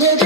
Today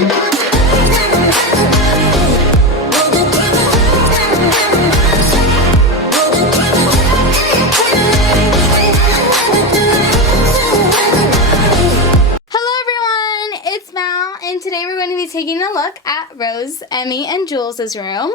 we're going to be taking a look at Rose, Emmie, and Jules' room.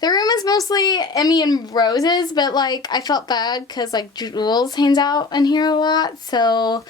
The room is mostly Emmie and Rose's, but like I felt bad because like Jules hangs out in here a lot, so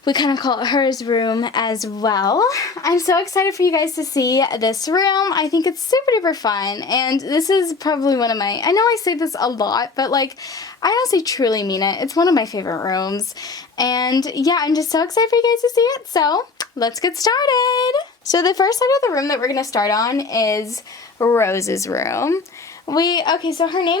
we kind of call it hers room as well. I'm so excited for you guys to see this room. I think it's super duper fun, and this is probably one of my, I know I say this a lot, but like I honestly truly mean it. It's one of my favorite rooms, and yeah, I'm just so excited for you guys to see it, so let's get started. So the first side of the room that we're going to start on is Rose's room. Okay, so her name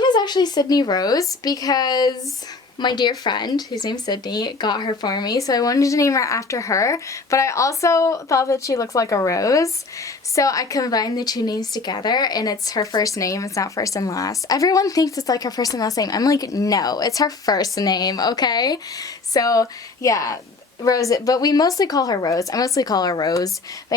is actually Sydney Rose because my dear friend, whose name's Sydney, got her for me, so I wanted to name her after her, but I also thought that she looks like a rose, so I combined the two names together, and it's her first name. It's not first and last. Everyone thinks it's like her first and last name. I'm like, no, it's her first name, okay? So, yeah. Rose, but we mostly call her Rose. I mostly call her Rose. But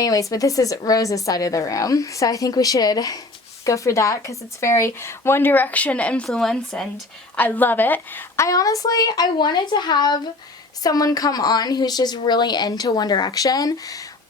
anyways, this is Rose's side of the room. So I think we should go for that because it's very One Direction influence and I love it. I wanted to have someone come on who's just really into One Direction,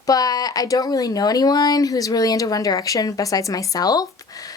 but I don't really know anyone who's really into One Direction besides myself.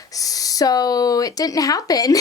So it didn't happen.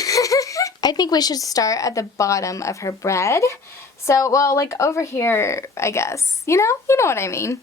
I think we should start at the bottom of her bed. So, well, like over here, I guess. You know what I mean.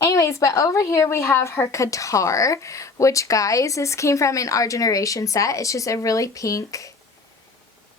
Anyways, but over here we have her guitar, which, guys, this came from an Our Generation set. It's just a really pink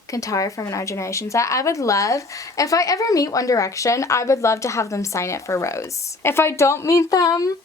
guitar from an Our Generation set. I would love, if I ever meet One Direction, I would love to have them sign it for Rose. If I don't meet them,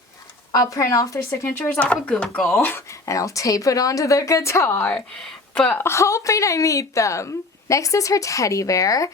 I'll print off their signatures off of Google and I'll tape it onto the guitar. But hoping I meet them. Next is her teddy bear,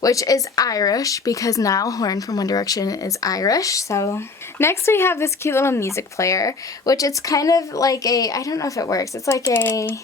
which is Irish because Niall Horan from One Direction is Irish. So next we have this cute little music player, which it's kind of like a, I don't know if it works. It's like a,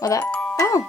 well that, oh.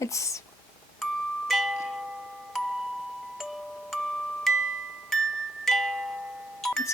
It's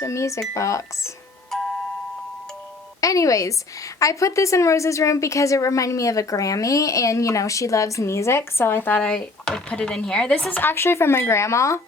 a music box. Anyways, I put this in Rose's room because it reminded me of a Grammy, and you know, she loves music, so I thought I would put it in here. This is actually from my grandma.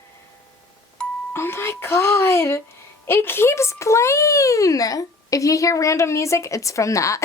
Oh my god, it keeps playing! If you hear random music, it's from that.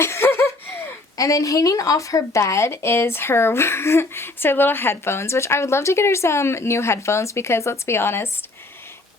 And then hanging off her bed is her, it's her little headphones, which I would love to get her some new headphones because, let's be honest,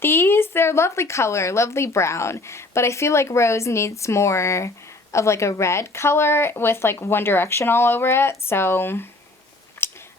they're lovely color, lovely brown, but I feel like Rose needs more of like a red color with like One Direction all over it, so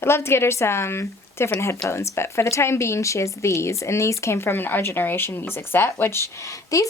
I'd love to get her some different headphones, but for the time being she has these, and these came from an Our Generation music set, which the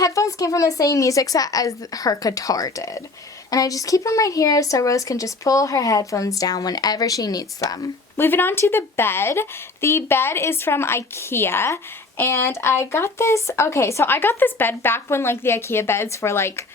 headphones came from the same music set as her guitar did. And I just keep them right here so Rose can just pull her headphones down whenever she needs them. Moving on to the bed. The bed is from IKEA. And I got this, okay, so I got this bed back when, like, the IKEA beds were, like,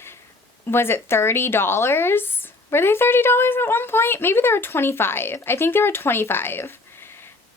was it $30? Were they $30 at one point? Maybe they were $25. I think they were $25.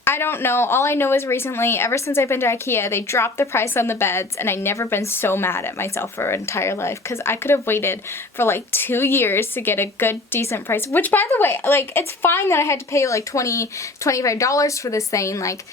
I don't know. All I know is recently, ever since I've been to IKEA, they dropped the price on the beds, and I've never been so mad at myself for an entire life, because I could have waited for, like, 2 years to get a good, decent price, which, by the way, like, it's fine that I had to pay, like, $25 for this thing, like,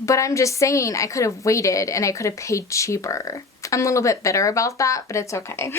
but I'm just saying I could have waited and I could have paid cheaper. I'm a little bit bitter about that, but it's okay.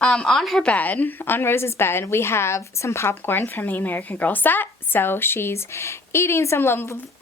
On her bed, on Rose's bed, we have some popcorn from the American Girl set. So she's eating some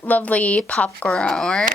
lovely popcorn.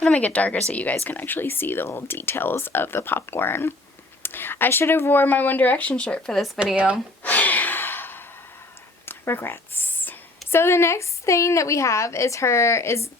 Let me get darker so you guys can actually see the little details of the popcorn. I should have worn my One Direction shirt for this video. Regrets. So the next thing that we have is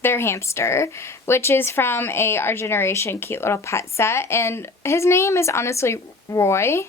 their hamster, which is from Our Generation cute little pet set, and his name is honestly Roy,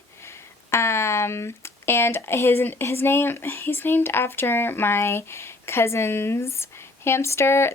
and he's named after my cousin's hamster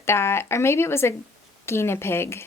or maybe it was a guinea pig.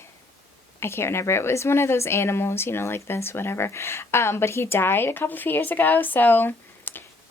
I can't remember. It was one of those animals, you know, like this, whatever. But he died a few years ago, so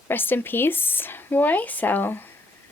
rest in peace, Roy. So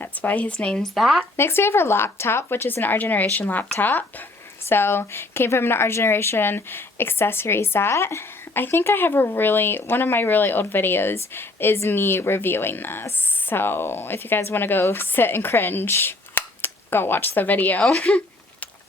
That's why his name's that. Next we have our laptop, which is an Our Generation laptop. So, came from an Our Generation accessory set. I think I have one of my really old videos is me reviewing this. So, if you guys want to go sit and cringe, go watch the video.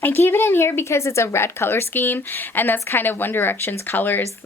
I keep it in here because it's a red color scheme, and that's kind of One Direction's colors.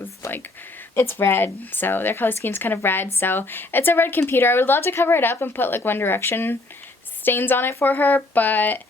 It's red, so their color scheme's kind of red, so it's a red computer. I would love to cover it up and put like One Direction stains on it for her, but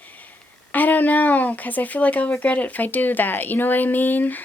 I don't know, because I feel like I'll regret it if I do that. You know what I mean?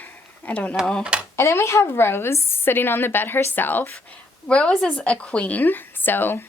I don't know. And then we have Rose sitting on the bed herself. Rose is a queen, so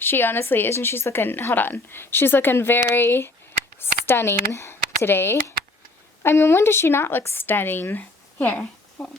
she honestly is, and she's looking, hold on, she's looking very stunning today. I mean, when does she not look stunning? Here,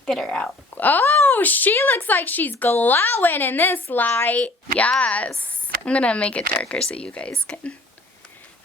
get her out. Oh, she looks like she's glowing in this light. Yes. I'm gonna make it darker so you guys can.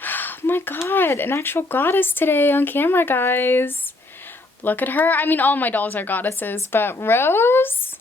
Oh my god, an actual goddess today on camera, guys. Look at her. I mean, all my dolls are goddesses, but Rose,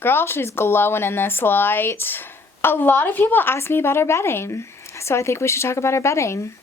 girl, she's glowing in this light. A lot of people ask me about her bedding, so I think we should talk about her bedding.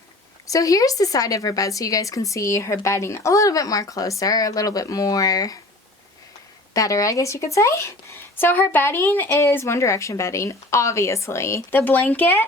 So here's the side of her bed so you guys can see her bedding a little bit more closer, a little bit more better, I guess you could say. So her bedding is One Direction bedding, obviously. The blanket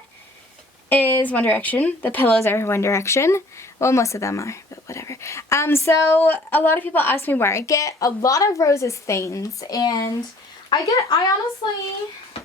is One Direction. The pillows are One Direction. Well, most of them are, but whatever. So a lot of people ask me where I get a lot of Rose's things, and I honestly,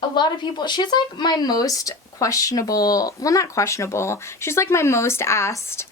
a lot of people, she's like my most questionable, well, not questionable, she's like my most asked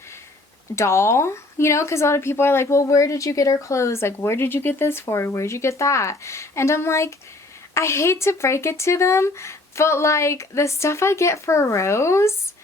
doll, you know, because a lot of people are like, well, where did you get her clothes? Like, where did you get this for? Where did you get that? And I'm like, I hate to break it to them, but like, the stuff I get for Rose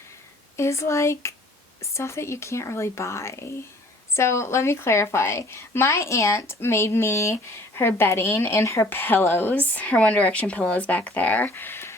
is like stuff that you can't really buy. So let me clarify. My aunt made me her bedding and her pillows, her One Direction pillows back there.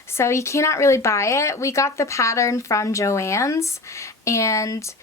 So you cannot really buy it. We got the pattern from Joann's, and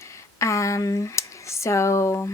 so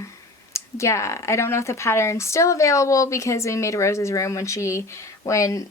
yeah, I don't know if the pattern's still available because we made Rose's room when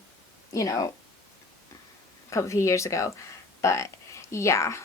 you know, a few years ago. But yeah.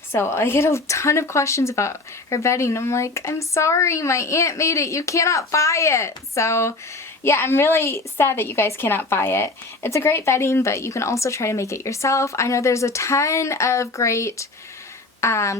So I get a ton of questions about her bedding. I'm like, I'm sorry, my aunt made it. You cannot buy it. So yeah, I'm really sad that you guys cannot buy it. It's a great bedding, but you can also try to make it yourself. I know there's a ton of great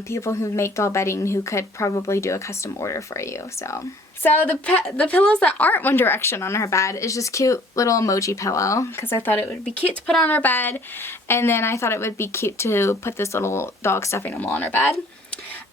people who make doll bedding who could probably do a custom order for you. So the pillows that aren't One Direction on her bed is just cute little emoji pillow, because I thought it would be cute to put on her bed, and then I thought it would be cute to put this little dog stuffed animal on her bed.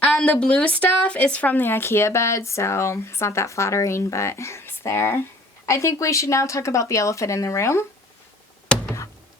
And the blue stuff is from the IKEA bed, so it's not that flattering, but it's there. I think we should now talk about the elephant in the room.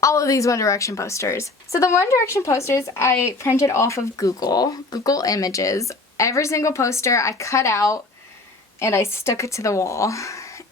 All of these One Direction posters. So the One Direction posters I printed off of Google Images. Every single poster I cut out and I stuck it to the wall.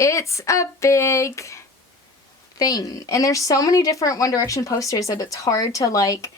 It's a big thing. And there's so many different One Direction posters that it's hard to like,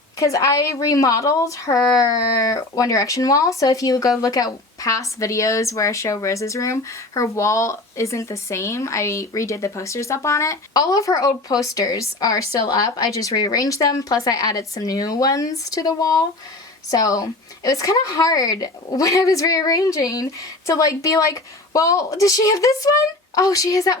because I remodeled her One Direction wall. So if you go look at past videos where I show Rose's room, her wall isn't the same. I redid the posters up on it. All of her old posters are still up. I just rearranged them, plus I added some new ones to the wall. So it was kind of hard when I was rearranging to like be like, well, does she have this one? Oh, she has that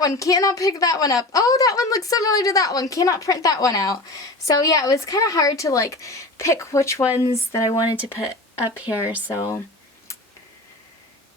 one. Cannot pick that one up. Oh, that one looks similar to that one. Cannot print that one out. So yeah, it was kind of hard to like pick which ones that I wanted to put up here. So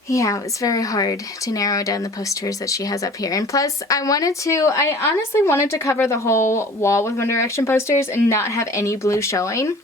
yeah, it was very hard to narrow down the posters that she has up here. And plus, I honestly wanted to cover the whole wall with One Direction posters and not have any blue showing.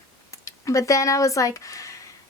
But then I was like,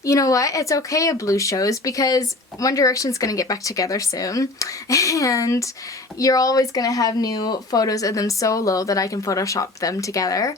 you know what? It's okay if blue shows, because One Direction's going to get back together soon. And you're always going to have new photos of them solo that I can Photoshop them together.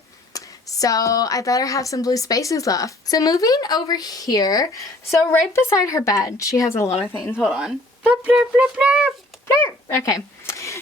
So I better have some blue spaces left. So moving over here, so right beside her bed, she has a lot of things. Hold on. Blurp, blurp, blurp, blurp, blurp. Okay.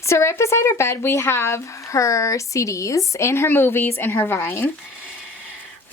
So right beside her bed, we have her CDs and her movies and her Vine.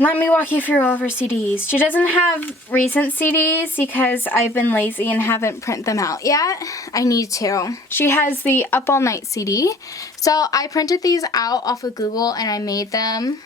Let me walk you through all of her CDs. She doesn't have recent CDs because I've been lazy and haven't printed them out yet. I need to. She has the Up All Night CD. So I printed these out off of Google and I made them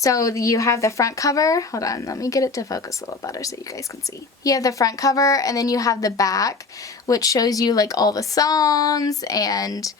So you have the front cover. Hold on, let me get it to focus a little better so you guys can see. You have the front cover, and then you have the back, which shows you like all the songs and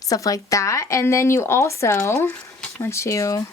stuff like that. And then you also, you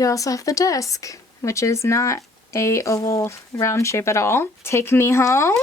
also have the disc, which is not a oval round shape at all. Take Me Home.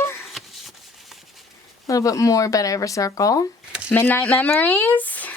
A little bit more bent over circle. Midnight Memories.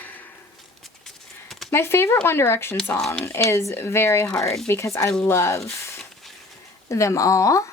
My favorite One Direction song is very hard because I love them all.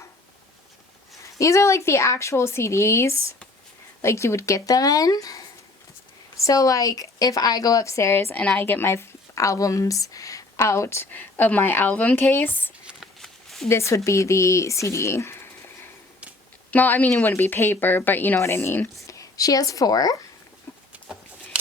These are like the actual CDs, like you would get them in. So like if I go upstairs and I get my albums out of my album case, this would be the CD. Well, I mean, it wouldn't be paper, but you know what I mean. She has 4.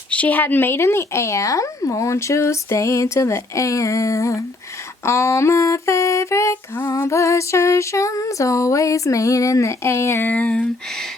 She had Made in the AM. Won't you stay till the end? All my favorite conversations always made in the AM.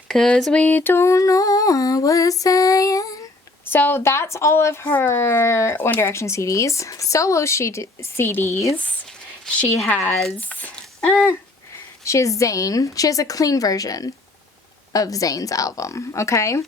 'Cause we don't know what we're saying. So that's all of her One Direction CDs. Solo CDs. She has Zayn. She has a clean version of Zayn's album, okay?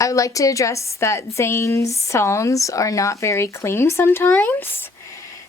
I would like to address that Zayn's songs are not very clean sometimes.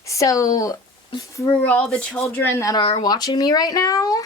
So for all the children that are watching me right now,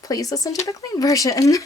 please listen to the clean version.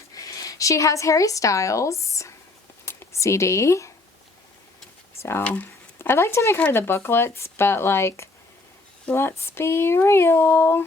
She has Harry Styles CD. So I'd like to make her the booklets, but like, let's be real,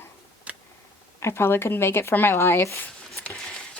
I probably couldn't make it for my life.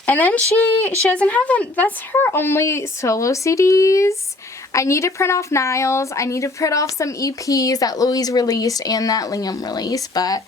And then she doesn't have that's her only solo CDs. I need to print off Niall's. I need to print off some EPs that Louise released and that Liam released, but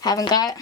haven't got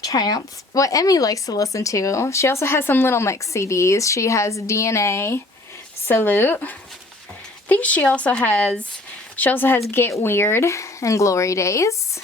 chance. What Emmie likes to listen to. She also has some Little Mix CDs. She has DNA, Salute. I think she also has Get Weird and Glory Days.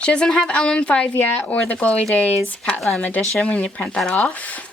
She doesn't have LM5 yet or the Glory Days Pat Lam edition. We need to print that off.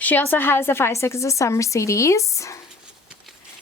She also has the 5 Seconds of Summer CDs.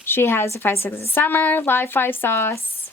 She has the 5 Seconds of Summer, Live 5 Sauce,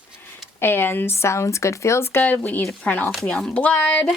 and Sounds Good Feels Good. We need to print off Young Blood.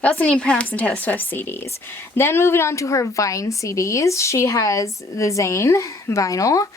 We also need to print off some Taylor Swift CDs. Then moving on to her Vine CDs. She has the Zayn vinyl.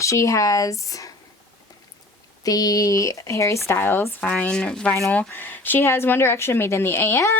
She has the Harry Styles vinyl. She has One Direction Made in the AM.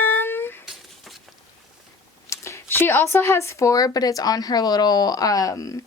She also has 4, but it's on her little kind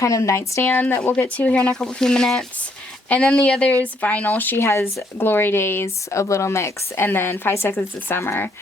of nightstand that we'll get to here in a few minutes. And then the others vinyl. She has Glory Days of Little Mix and then 5 Seconds of Summer.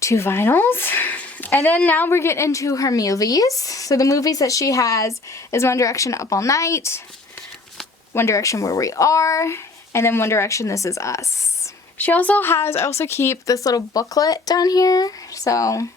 2 vinyls. And then now we're getting into her movies. So the movies that she has is One Direction Up All Night, One Direction Where We Are, and then One Direction This Is Us. She also has, I also keep this little booklet down here. So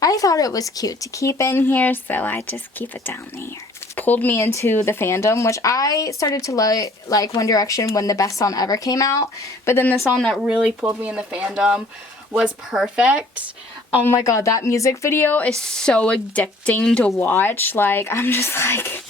I thought it was cute to keep in here, so I just keep it down there. Pulled me into the fandom, which I started to like One Direction when the Best Song Ever came out. But then the song that really pulled me in the fandom was Perfect. Oh my god, that music video is so addicting to watch. Like, I'm just like,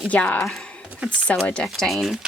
yeah, it's so addicting.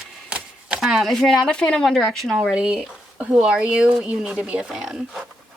If you're not a fan of One Direction already, who are you? You need to be a fan.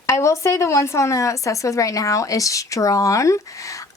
I will say the one song that I'm obsessed with right now is Strong.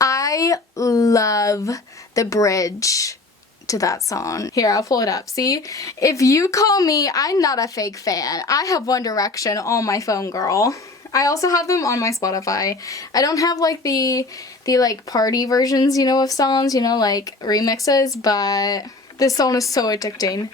I love the bridge to that song. Here, I'll pull it up. See? If you call me, I'm not a fake fan. I have One Direction on my phone, girl. I also have them on my Spotify. I don't have like the like party versions, you know, of songs, you know, like remixes, but this song is so addicting.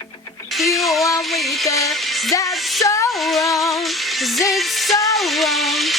You are weaker, that's so wrong, 'cause it's so wrong.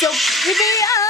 So give me out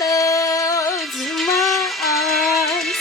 of my arms.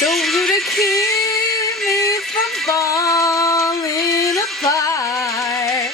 Don't you to keep me from falling apart.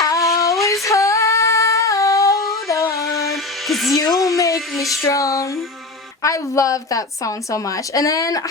I always hold on, 'cause you make me strong. I love that song so much. And then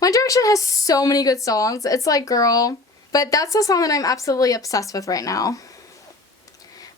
One Direction has so many good songs. It's like, girl. But that's the song that I'm absolutely obsessed with right now.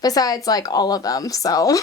Besides, like, all of them, so.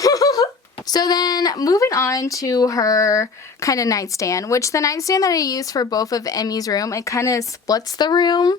So then moving on to her kind of nightstand, which the nightstand that I use for both of Emmie's room, it kind of splits the room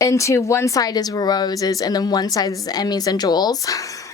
into one side is Rose's and then one side is Emmie's and Jules.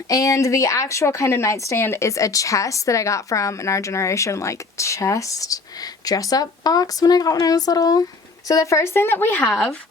And the actual kind of nightstand is a chest that I got from an Our Generation like chest dress up box when I was little. So the first thing that we have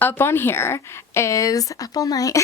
up on here is Up All Night.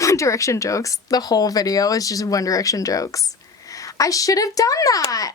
One Direction jokes. The whole video is just One Direction jokes. I should have done that.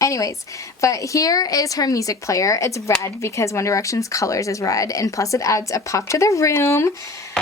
Anyways, but here is her music player. It's red because One Direction's colors is red, and plus it adds a pop to the room.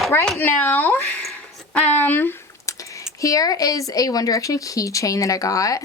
Right now, here is a One Direction keychain that I got.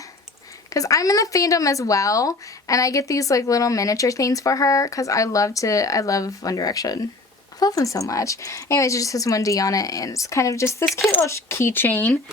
Because I'm in the fandom as well, and I get these like little miniature things for her because I love One Direction. I love them so much. Anyways, it just has 1D on it, and it's kind of just this cute little keychain.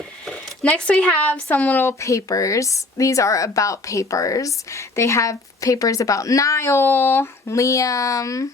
Next we have some little papers. These are about papers. They have papers about Niall, Liam,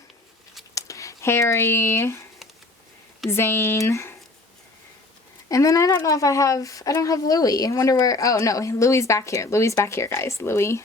Harry, Zayn. And then I don't know if I don't have Louis. I wonder where, oh no, Louis back here. Louis back here, guys. Louis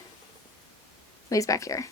back here.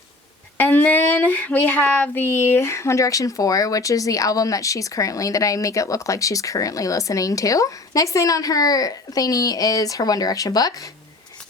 And then we have the One Direction 4, which is the album that I make it look like she's currently listening to. Next thing on her thingy is her One Direction book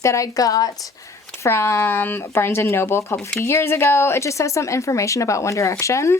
that I got from Barnes & Noble a few years ago. It just has some information about One Direction.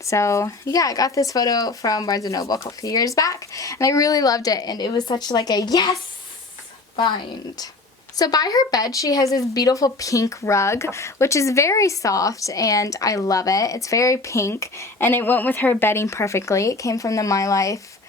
So, yeah, I got this photo from Barnes & Noble a few years back, and I really loved it, and it was such like a yes find. So by her bed, she has this beautiful pink rug, which is very soft, and I love it. It's very pink, and it went with her bedding perfectly. It came from the My Life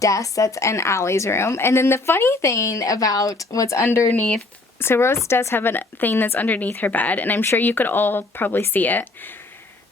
desk that's in Allie's room. And then the funny thing about what's underneath, so Rose does have a thing that's underneath her bed, and I'm sure you could all probably see it.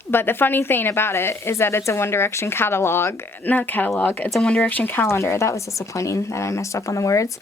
But the funny thing about it is that it's a One Direction catalog. Not catalog, it's a One Direction calendar. That was disappointing that I messed up on the words.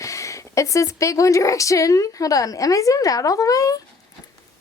It's this big One Direction. Hold on, am I zoomed out all the way?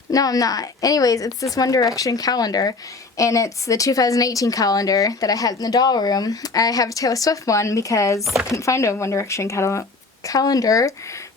No, I'm not. Anyways, it's this One Direction calendar. And it's the 2018 calendar that I had in the doll room. I have a Taylor Swift one because I couldn't find a One Direction calendar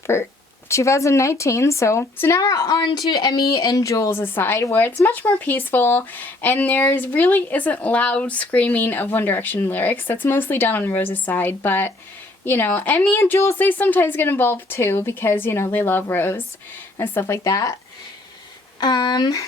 for 2019, so now we're on to Emmie and Jules' side, where it's much more peaceful, and there's really isn't loud screaming of One Direction lyrics. That's mostly done on Rose's side, but, you know, Emmie and Jules, they sometimes get involved too, because, you know, they love Rose and stuff like that.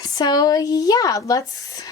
So, yeah, let's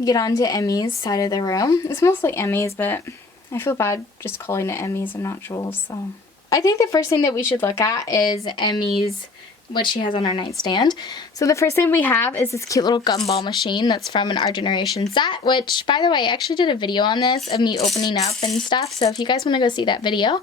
get on to Emmie's side of the room. It's mostly Emmie's, but I feel bad just calling it Emmie's and not Jules, so I think the first thing that we should look at is Emmie's, what she has on her nightstand. So the first thing we have is this cute little gumball machine that's from an Our Generation set, which, by the way, I actually did a video on this of me opening up and stuff, so if you guys want to go see that video,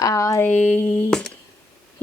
you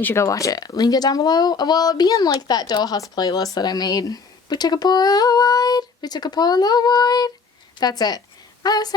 should go watch it. Link it down below. Well, it'll be in, like, that Dollhouse playlist that I made. We took a Polaroid, we took a Polaroid. That's it. I was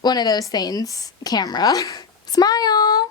one of those things. Camera. Smile!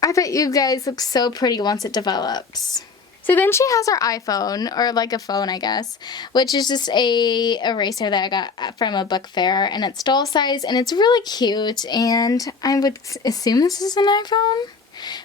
I bet you guys look so pretty once it develops. So then she has her iPhone, or like a phone I guess, which is just a eraser that I got from a book fair, and it's doll size, and it's really cute, and I would assume this is an iPhone?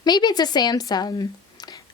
Maybe it's a Samsung.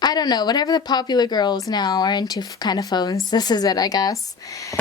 I don't know, whatever the popular girls now are into kind of phones, this is it I guess.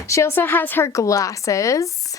She also has her glasses.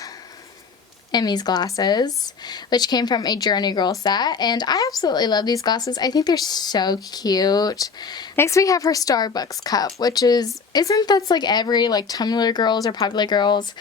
Emmie's glasses, which came from a Journey Girl set, and I absolutely love these glasses. I think they're so cute. Next we have her Starbucks cup, which isn't that's like every like Tumblr girls or popular girls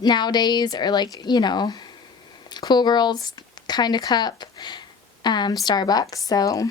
nowadays, or like, you know, cool girls kind of cup, Starbucks. So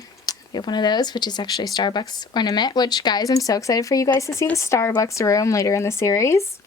we have one of those, which is actually a Starbucks ornament, which, guys, I'm so excited for you guys to see the Starbucks room later in the series.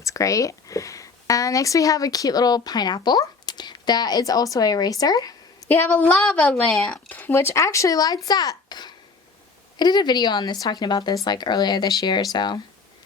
It's great. Next we have a cute little pineapple that is also a eraser. We have a lava lamp, which actually lights up. I did a video on this talking about this like earlier this year, so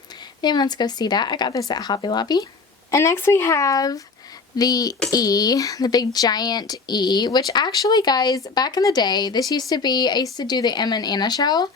if anyone wants to go see that, I got this at Hobby Lobby. And next we have the E, the big giant E, which actually, guys, back in the day, this used to be, I used to do the Emma and Anna show,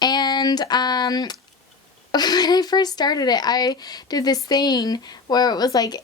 and when I first started it, I did this thing where it was like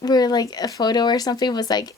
where like a photo or something was like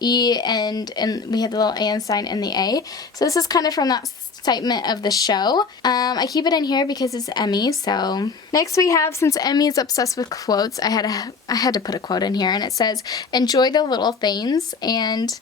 E and we had the little and sign and the A. So this is kind of from that segment of the show. I keep it in here because it's Emmie. So next we have, since Emmie is obsessed with quotes, I had to put a quote in here, and it says, "Enjoy the little things," and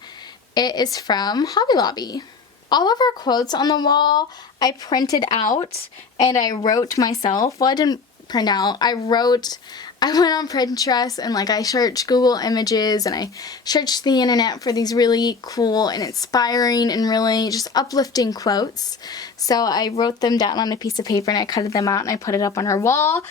it is from Hobby Lobby. All of her quotes on the wall I printed out and I wrote myself. Well, I didn't print out. I went on Pinterest and like I searched Google Images and I searched the internet for these really cool and inspiring and really just uplifting quotes. So I wrote them down on a piece of paper and I cut them out and I put it up on her wall.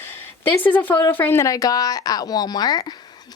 This is a photo frame that I got at Walmart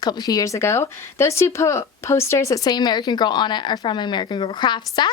a few years ago. Those two posters that say American Girl on it are from American Girl craft set,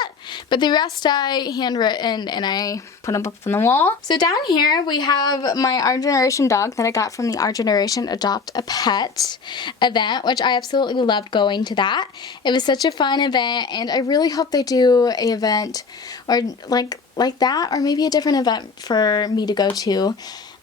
but the rest I handwritten and I put them up on the wall. So down here we have my Our Generation dog that I got from the Our Generation Adopt a Pet event, which I absolutely loved going to that. It was such a fun event, and I really hope they do an event or like that, or maybe a different event for me to go to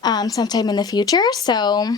sometime in the future. So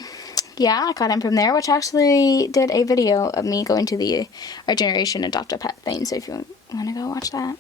yeah, I got him from there, which actually did a video of me going to the Our Generation Adopt a Pet thing, so if you want to go watch that,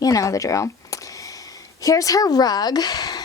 you know the drill. Here's her rug.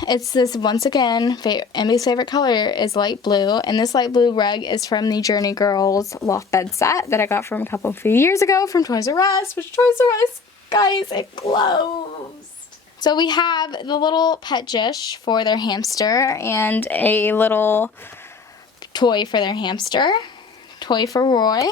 It's this, once again, Emmie's favorite color is light blue, and this light blue rug is from the Journey Girls loft bed set that I got from a few years ago from Toys R Us, which Toys R Us, guys, it closed. So we have the little pet dish for their hamster and a little toy for their hamster, toy for Roy.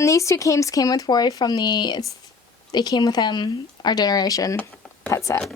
These two came with Roy from they came with Our Generation pet set,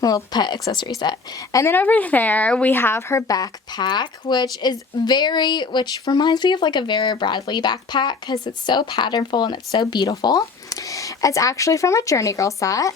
little pet accessory set. And then over there we have her backpack, which reminds me of like a Vera Bradley backpack because it's so patternful and it's so beautiful. It's actually from a Journey Girl set.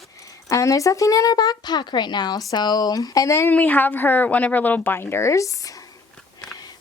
There's nothing in her backpack right now, so. And then we have one of her little binders,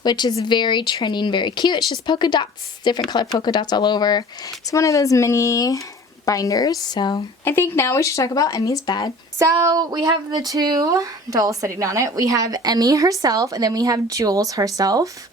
which is very trending, very cute. It's just polka dots, different color polka dots all over. It's one of those mini binders, so. I think now we should talk about Emmie's bed. So we have the two dolls sitting on it. We have Emmie herself, and then we have Jules herself.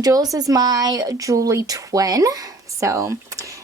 Jules is my Julie twin. So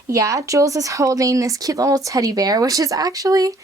yeah, Jules is holding this cute little teddy bear, which is actually,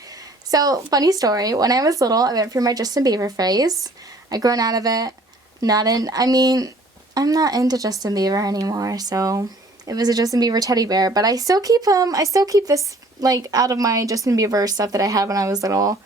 so funny story. When I was little, I went through my Justin Bieber phase. I'd grown out of it. I'm not into Justin Bieber anymore, so it was a Justin Bieber teddy bear, but I still keep him. I still keep this, like, out of my Justin Bieber stuff that I had when I was little.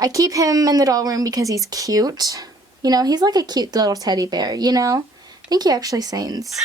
I keep him in the doll room because he's cute. You know, he's like a cute little teddy bear, you know? I think he actually sings.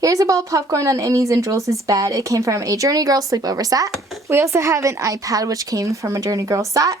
Here's a bowl of popcorn on Emmie's and Jules' bed. It came from a Journey Girl sleepover set. We also have an iPad, which came from a Journey Girl set.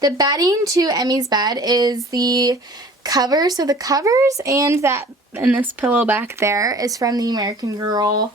The bedding to Emmie's bed is the cover. So the covers and this pillow back there is from the American Girl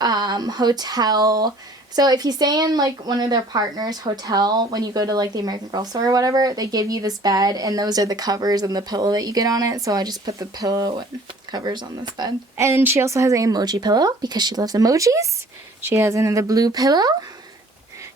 hotel. So if you stay in like one of their partners' hotel, when you go to like the American Girl store or whatever, they give you this bed, and those are the covers and the pillow that you get on it. So I just put the pillow and covers on this bed. And she also has an emoji pillow because she loves emojis. She has another blue pillow.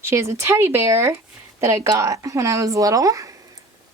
She has a teddy bear that I got when I was little.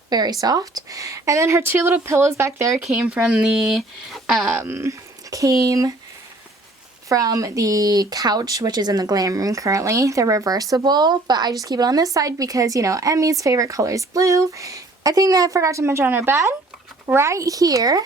Very soft. And then her two little pillows back there came from the couch, which is in the glam room currently. They're reversible, but I just keep it on this side because, you know, Emmie's favorite color is blue. I think that I forgot to mention on her bed, right here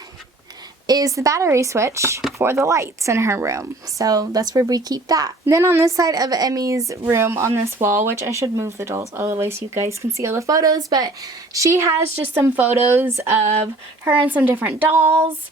is the battery switch for the lights in her room. So that's where we keep that. And then on this side of Emmie's room, on this wall, which I should move the dolls all the way so you guys can see all the photos, but she has just some photos of her and some different dolls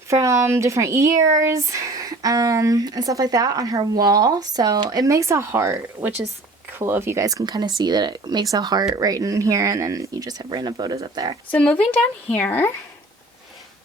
from different years and stuff like that on her wall. So it makes a heart, which is cool if you guys can kind of see that it makes a heart right in here, and then you just have random photos up there. So moving down here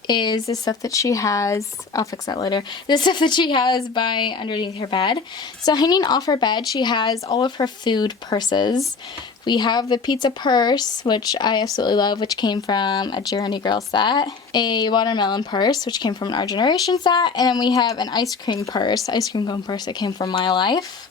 is the stuff that she has, I'll fix that later, the stuff that she has by underneath her bed. So hanging off her bed, she has all of her food purses. We have the pizza purse, which I absolutely love, which came from a Journey Girl set. A watermelon purse, which came from an Our Generation set. And then we have an ice cream cone purse that came from My Life.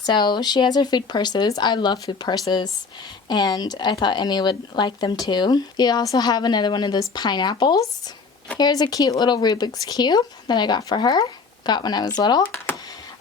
So she has her food purses. I love food purses, and I thought Emmie would like them too. We also have another one of those pineapples. Here's a cute little Rubik's Cube that I got for her. Got when I was little.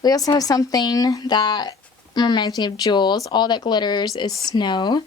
We also have something that reminds me of Jules. All that glitters is snow.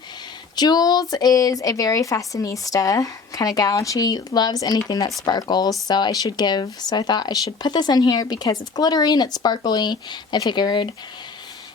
Jules is a very fashionista kind of gal, and she loves anything that sparkles, so I thought I should put this in here because it's glittery and it's sparkly. I figured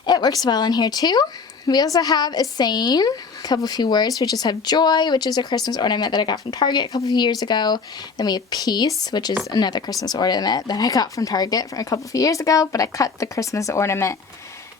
it works well in here too. We also have a saying, a few words. We just have joy, which is a Christmas ornament that I got from Target a couple of years ago. Then we have peace, which is another Christmas ornament that I got from Target a couple of years ago, but I cut the Christmas ornament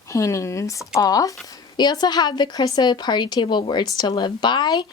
hangings off. We also have the Christmas party table words to live by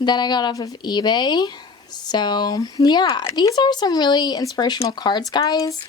that I got off of eBay. So yeah, these are some really inspirational cards, guys.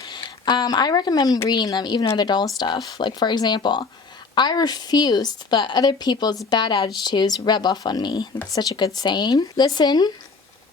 I recommend reading them even though they're doll stuff. Like, for example, I refuse to let other people's bad attitudes rub off on me. That's such a good saying. Listen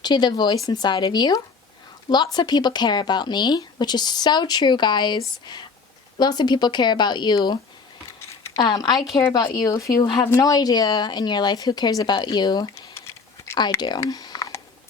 to the voice inside of you. Lots of people care about me, which is so true, guys. Lots of people care about you. I care about you. If you have no idea in your life who cares about you, I do.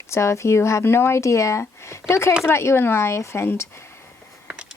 So if you have no idea who cares about you in life, and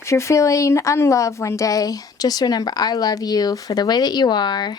if you're feeling unloved one day, just remember I love you for the way that you are.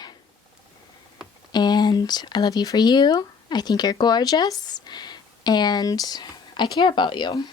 And I love you for you. I think you're gorgeous. And I care about you.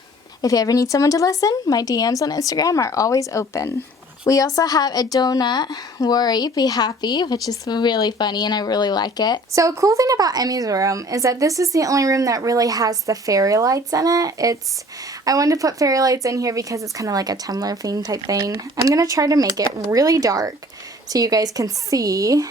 If you ever need someone to listen, my DMs on Instagram are always open. We also have a donut, worry, be happy, which is really funny and I really like it. So a cool thing about Emmie's room is that this is the only room that really has the fairy lights in it. I wanted to put fairy lights in here because it's kind of like a Tumblr theme type thing. I'm going to try to make it really dark so you guys can see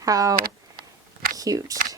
how cute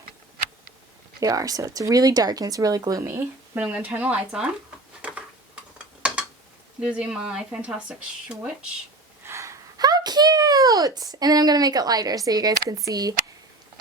they are. So it's really dark and it's really gloomy. But I'm going to turn the lights on. Using my fantastic switch. How cute! And then I'm going to make it lighter so you guys can see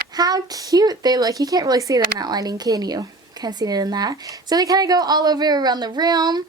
how cute they look. You can't really see them in that lighting, can you? Can't see it in that. So they kind of go all over around the room.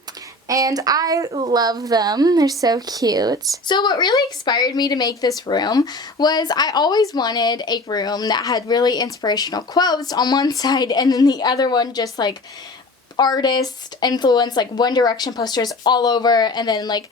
And I love them. They're so cute. So what really inspired me to make this room was I always wanted a room that had really inspirational quotes on one side and then the other one just like artist influence, like One Direction posters all over, and then like,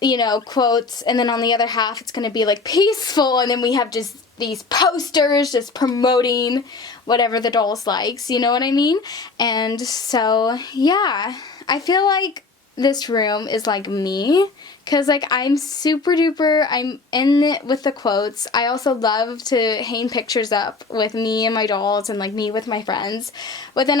you know, quotes, and then on the other half it's going to be like peaceful, and then we have just these posters just promoting whatever the dolls likes, you know what I mean? And so yeah, I feel like this room is like me, because like I'm super duper, I'm in it with the quotes. I also love to hang pictures up with me and my dolls and like me with my friends, but then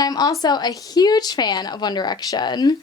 I'm also a huge fan of One Direction.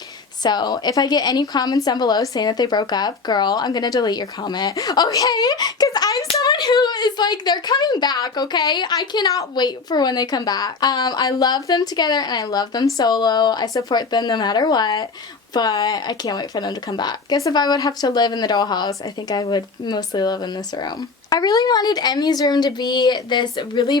So if I get any comments down below saying that they broke up, girl, I'm gonna delete your comment, okay? Because I'm someone who is like, they're coming back, okay? I cannot wait for when they come back. I love them together and I love them solo. I support them no matter what, but I can't wait for them to come back. Guess if I would have to live in the dollhouse, I think I would mostly live in this room. I really wanted Emmie's room to be this really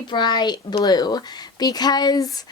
bright blue because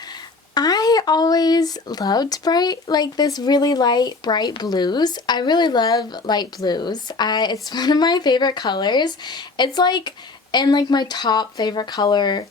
I always loved this really light, bright blues. I really love light blues. It's one of my favorite colors. It's like in like my top favorite color,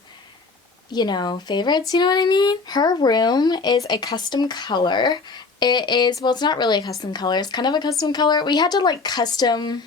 you know, favorites, you know what I mean? Her room is a custom color. It is, well, it's not really a custom color. It's kind of a custom color. We had to like custom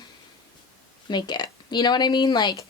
make it. You know what I mean? Like,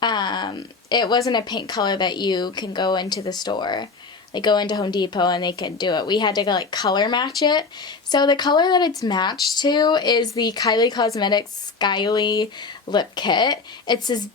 it wasn't a paint color that you can go into the store. Like go into Home Depot and they could do it. We had to like color match it. So the color that it's matched to is the Kylie Cosmetics Skyly Lip Kit. It's this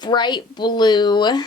bright blue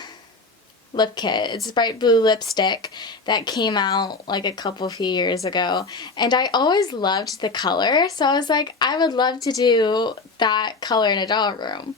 lip kit. It's a bright blue lipstick that came out like a few years ago. And I always loved the color. So I was like, I would love to do that color in a doll room.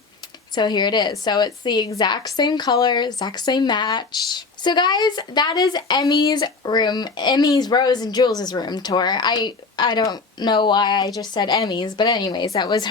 So here it is. So it's the exact same color, exact same match. So guys, that is Emmie's room, Emmie's, Rose, and Jules' room tour. I don't know why I just said Emmie's, but anyways, that was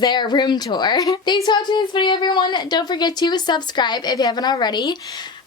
their room tour. Thanks for watching this video, everyone. Don't forget to subscribe if you haven't already.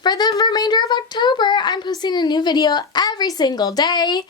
For the remainder of October, I'm posting a new video every single day.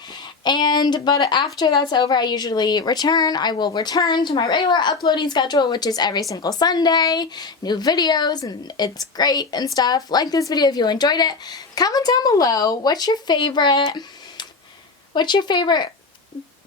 But after that's over, I will return to my regular uploading schedule, which is every single Sunday, new videos, and it's great and stuff. Like this video if you enjoyed it. Comment down below, what's your favorite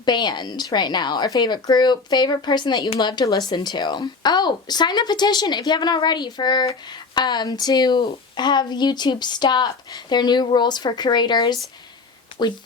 band right now, or favorite group, favorite person that you love to listen to. Oh, sign the petition if you haven't already for to have YouTube stop their new rules for creators.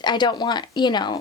I don't want,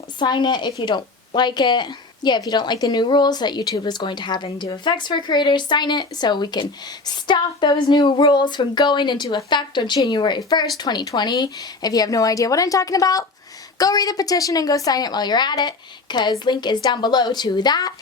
sign it if you don't like it. Yeah, if you don't like the new rules that YouTube is going to have into effects for creators, sign it so we can stop those new rules from going into effect on January 1st, 2020. If you have no idea what I'm talking about, go read the petition and go sign it while you're at it, because link is down below to that.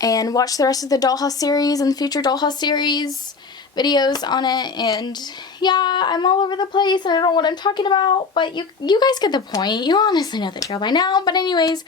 And watch the rest of the Dollhouse series and future Dollhouse series videos on it. And yeah, I'm all over the place and I don't know what I'm talking about, but you guys get the point. You honestly know the drill by now. But anyways,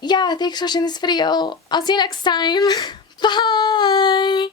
yeah, thanks for watching this video. I'll see you next time. Bye!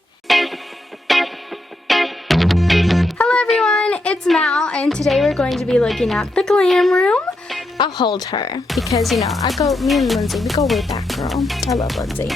Hello everyone, it's Mal, and today we're going to be looking at the glam room. I'll hold her because, me and Lindsay, we go way back, girl. I love Lindsay.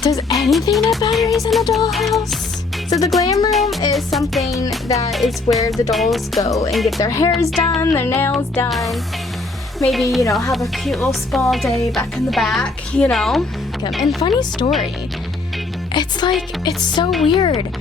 Does anything have batteries in the dollhouse? So the glam room is something that is where the dolls go and get their hairs done, their nails done. Maybe, have a cute little spa day back in the back, And funny story, it's so weird.